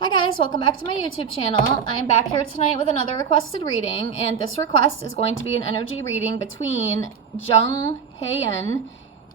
Hi guys, welcome back to my YouTube channel. I'm back here tonight with another requested reading, and this request is going to be an energy reading between Jung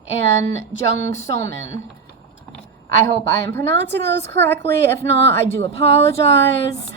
and Jung Somin. I hope I am pronouncing those correctly. If not, I do apologize.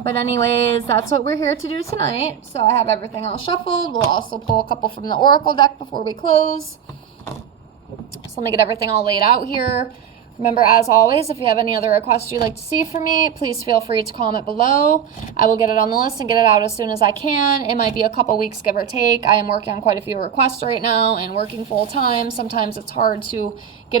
But anyways, that's what we're here to do tonight. So I have everything all shuffled. We'll also pull a couple from the Oracle deck before we close. So let me get everything all laid out here. Remember, as always, if you have any other requests you'd like to see from me, please feel free to comment below. I will get it on the list and get it out as soon as I can. It might be a couple weeks, give or take. I am working on quite a few requests right now and working full time. Sometimes it's hard to get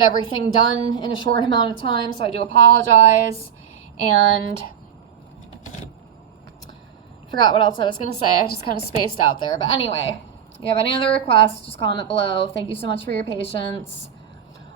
everything done in a short amount of time, so I do apologize. And forgot what else I was going to say. I just kind of spaced out there. But anyway, if you have any other requests, just comment below. Thank you so much for your patience.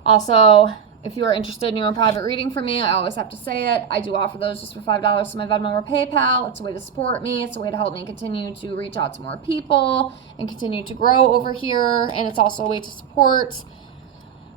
Also, if you are interested in your private reading from me, I always have to say it. I do offer those just for $5 to my Venmo or PayPal. It's a way to support me. It's a way to help me continue to reach out to more people and continue to grow over here. And it's also a way to support.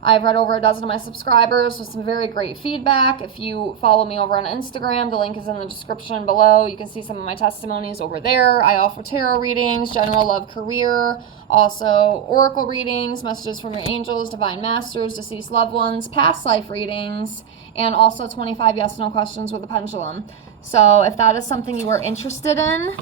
I've read over a dozen of my subscribers with some very great feedback. If you follow me over on Instagram, the link is in the description below. You can see some of my testimonies over there. I offer tarot readings, general love, career, also oracle readings, messages from your angels, divine masters, deceased loved ones, past life readings, and also 25 yes/no questions with a pendulum. So if that is something you are interested in,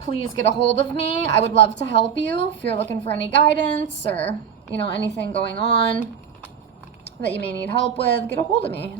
please get a hold of me. I would love to help you if you're looking for any guidance or, anything going on that you may need help with. Get a hold of me.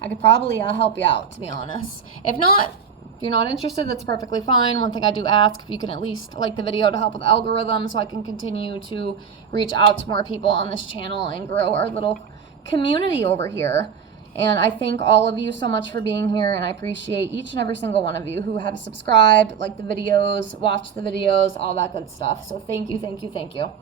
I could probably help you out, to be honest. If not, if you're not interested, that's perfectly fine. One thing I do ask, if you can at least like the video to help with algorithm so I can continue to reach out to more people on this channel and grow our little community over here. And I thank all of you so much for being here, and I appreciate each and every single one of you who have subscribed, liked the videos, watched the videos, all that good stuff. So thank you, thank you, thank you.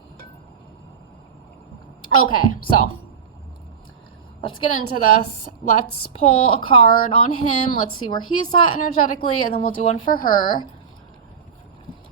Okay, so let's get into this. Let's pull a card on him. Let's see where he's at energetically, and then we'll do one for her.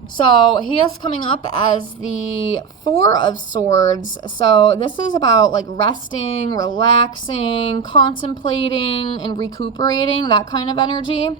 So he is coming up as the Four of Swords. So this is about like resting, relaxing, contemplating, and recuperating, that kind of energy.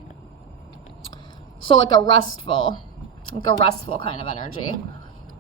So like a restful kind of energy.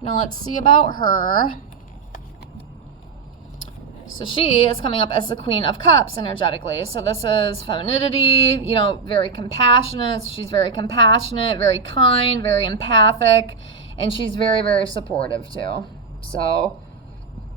Now let's see about her. So she is coming up as the Queen of Cups energetically. So this is femininity, very compassionate. She's very compassionate, very kind, very empathic, and she's very, very supportive too. So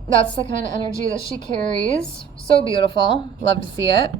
that's the kind of energy that she carries. So beautiful. Love to see it.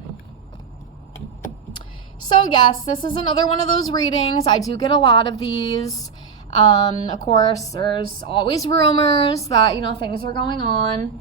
So yes, this is another one of those readings. I do get a lot of these. Of course, there's always rumors that, things are going on.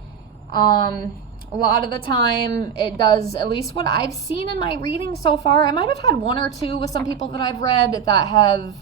A lot of the time it does, at least what I've seen in my reading so far. I might have had one or two with some people that I've read that have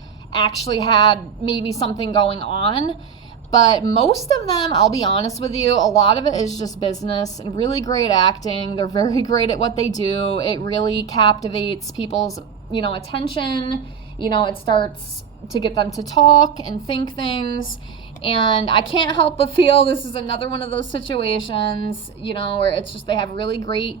actually had maybe something going on, but most of them, I'll be honest with you, a lot of it is just business and really great acting. They're very great at what they do. It really captivates people's, attention. It starts to get them to talk and think things. And I can't help but feel this is another one of those situations, where it's just they have really great,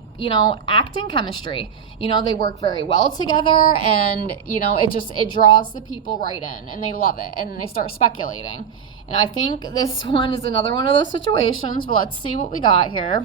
acting chemistry. They work very well together, and, it draws the people right in, and they love it, and they start speculating. And I think this one is another one of those situations, but let's see what we got here.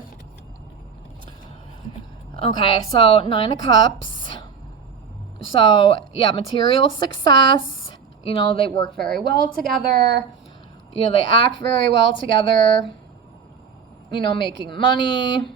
Okay, so 9 of Cups. So, yeah, material success. They work very well together. They act very well together, making money,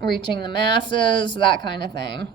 reaching the masses, that kind of thing.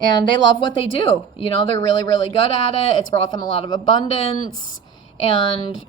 And they love what they do. They're really, really good at it. It's brought them a lot of abundance. And,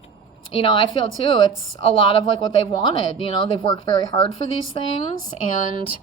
I feel too, it's a lot of like what they've wanted. They've worked very hard for these things, and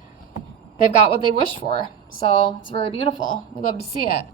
they've got what they wished for. So it's very beautiful. We love to see it.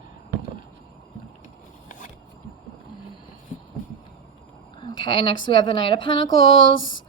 Okay, next we have the Knight of Pentacles.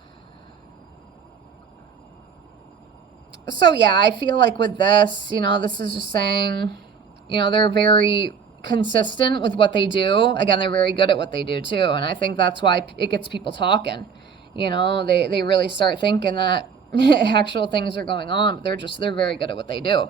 So yeah, I feel like with this, this is just saying, they're very consistent with what they do. Again, they're very good at what they do too. And I think that's why it gets people talking. They really start thinking that, actual things are going on, but they're very good at what they do.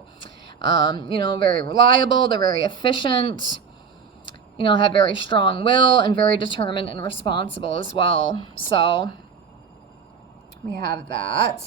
Very reliable, they're very efficient, have very strong will and very determined and responsible as well. So we have that.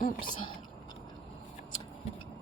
Oops.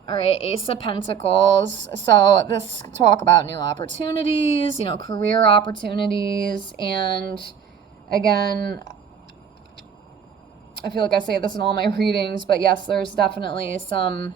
All right, Ace of Pentacles. So this talk about new opportunities, career opportunities. And again, I feel like I say this in all my readings, but yes, there's definitely some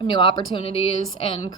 new opportunities and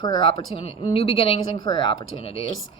new beginnings and career opportunities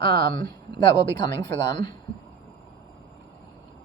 that will be coming for them.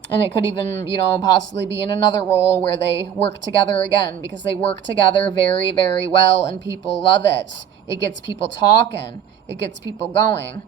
And it could even, possibly be in another role where they work together again, because they work together very, very well and people love it. It gets people talking. It gets people going.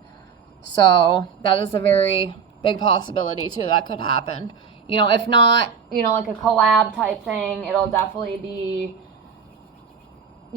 So that is a very big possibility too. That could happen. If not, like a collab type thing, it'll definitely be,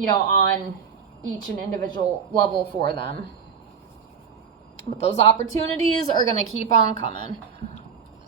on each and individual level for them. But those opportunities are going to keep on coming.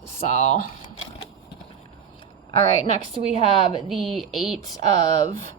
So, all right, next we have the 8 of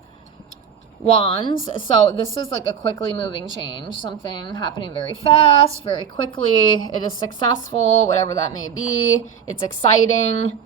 Wands. So this is like a quickly moving change, something happening very fast, very quickly. It is successful, whatever that may be. It's exciting.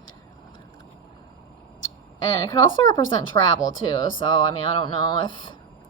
And it could also represent travel too. So, I don't know if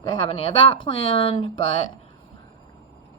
they have any of that planned, but,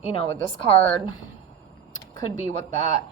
with this card, could be what that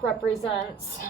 represents.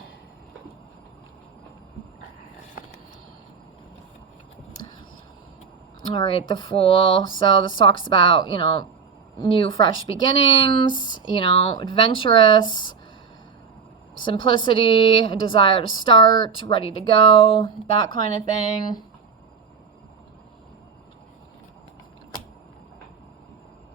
All right, the Fool. So this talks about, new fresh beginnings, adventurous, simplicity, a desire to start, ready to go, that kind of thing.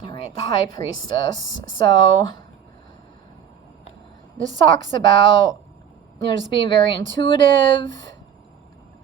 All right, the High Priestess. So this talks about, just being very intuitive,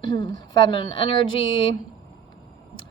feminine energy,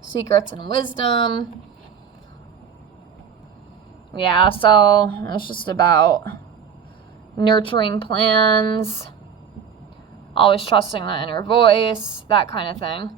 secrets and wisdom. Yeah, so it's just about nurturing plans, always trusting that inner voice, that kind of thing.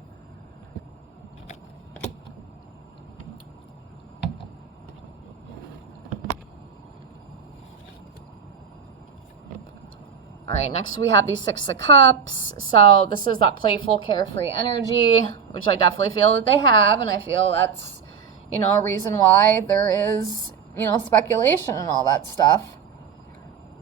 All right, next we have the 6 of Cups. So this is that playful, carefree energy, which I definitely feel that they have, and I feel that's, a reason why there is, speculation and all that stuff.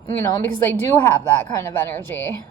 Because they do have that kind of energy.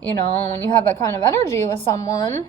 When you have that kind of energy with someone,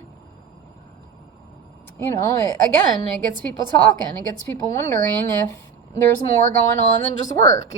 it gets people talking. It gets people wondering if there's more going on than just work,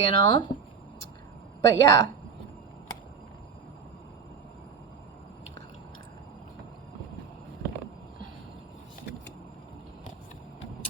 But yeah.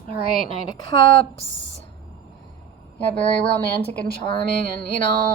All right, Knight of Cups. Yeah, very romantic and charming. And,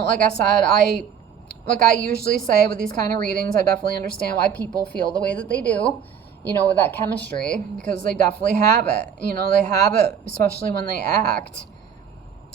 like I said, like I usually say with these kind of readings, I definitely understand why people feel the way that they do, with that chemistry, because they definitely have it. They have it, especially when they act,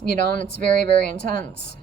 and it's very, very intense.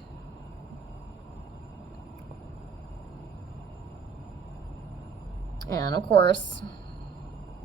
And, of course,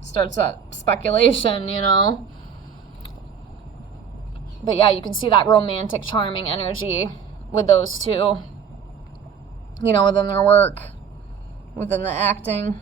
starts that speculation, But yeah, you can see that romantic, charming energy with those two, within their work, within the acting.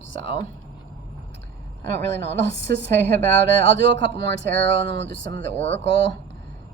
So, I don't really know what else to say about it. I'll do a couple more tarot and then we'll do some of the oracle.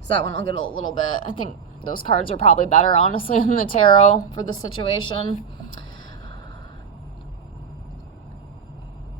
So that one will get a little bit. I think those cards are probably better, honestly, than the tarot for the situation.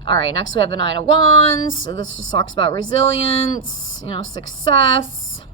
All right, next we have the 9 of Wands. So this just talks about resilience, success.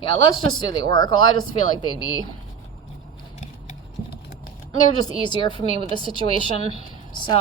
Yeah, let's just do the oracle. I just feel like they're just easier for me with this situation. So,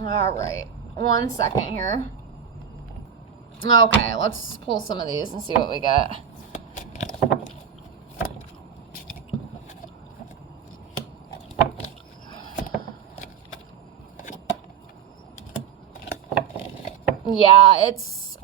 all right, 1 second here. Okay, let's pull some of these and see what we get. Yeah, it's...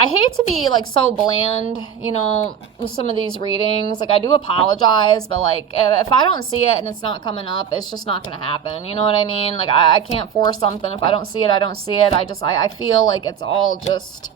I hate to be, like, so bland, you know, with some of these readings. Like, I do apologize, but, like, if I don't see it and it's not coming up, it's just not going to happen. You know what I mean? Like, I can't force something. If I don't see it, I don't see it. I feel like it's all just,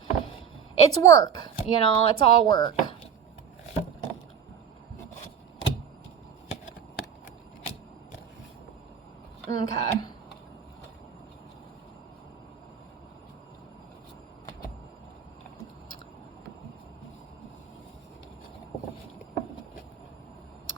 it's work, you know? It's all work. Okay.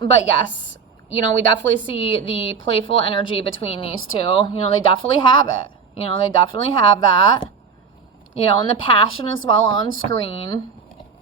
But yes, you know, we definitely see the playful energy between these two. You know, they definitely have it. You know, they definitely have that. You know, and the passion as well on screen.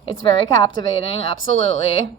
It's very captivating, absolutely.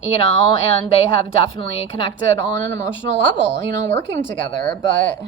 You know, and they have definitely connected on an emotional level, you know, working together. But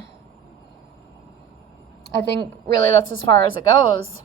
I think really that's as far as it goes.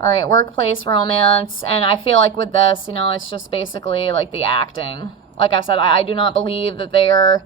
All right, workplace romance. And I feel like with this, you know, it's just basically like the acting. Like I said, I do not believe that they are,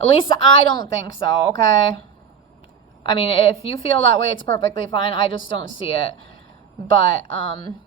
at least I don't think so, okay? I mean, if you feel that way, it's perfectly fine. I just don't see it. But,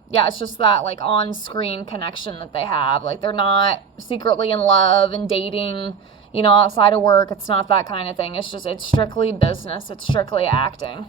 yeah, it's just that, like, on-screen connection that they have. Like, they're not secretly in love and dating, you know, outside of work. It's not that kind of thing. It's just, it's strictly business. It's strictly acting.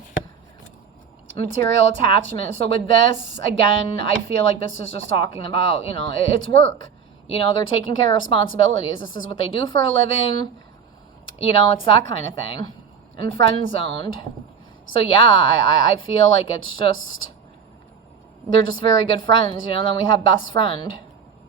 Material attachment. So with this, again, I feel like this is just talking about, you know, it's work. You know, they're taking care of responsibilities. This is what they do for a living. You know, it's that kind of thing. And friend zoned. So yeah, I feel like it's just, they're just very good friends, you know. Then we have best friend.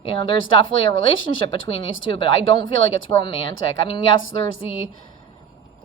You know, there's definitely a relationship between these two, but I don't feel like it's romantic. I mean, yes, there's the,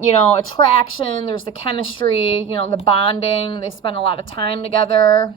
you know, attraction, there's the chemistry, you know, the bonding. They spend a lot of time together.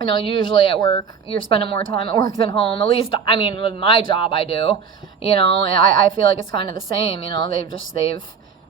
You know, usually at work, you're spending more time at work than home. At least, I mean, with my job, I do. You know, and I feel like it's kind of the same. You know, they've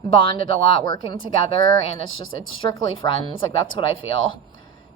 bonded a lot working together, and it's strictly friends. Like, that's what I feel.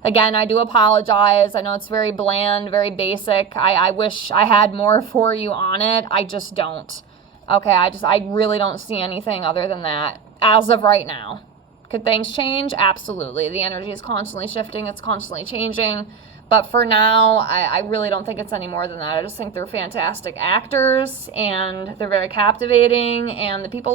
Again, I do apologize. I know it's very bland, very basic. I wish I had more for you on it. I just don't. Okay, I really don't see anything other than that as of right now. Could things change? Absolutely. The energy is constantly shifting. It's constantly changing. But for now, I really don't think it's any more than that. I just think they're fantastic actors, and they're very captivating, and the people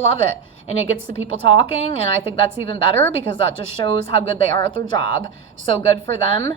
love it. And it gets the people talking, and I think that's even better because that just shows how good they are at their job. So good for them.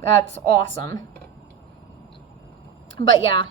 That's awesome. But yeah,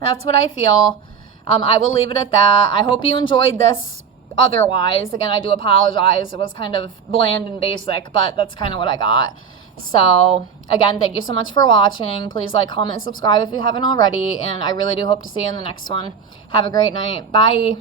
that's what I feel. I will leave it at that. I hope you enjoyed this. Otherwise, again, I do apologize. It was kind of bland and basic, but that's kind of what I got. So, again, thank you so much for watching. Please like, comment, subscribe if you haven't already, and I really do hope to see you in the next one. Have a great night. Bye.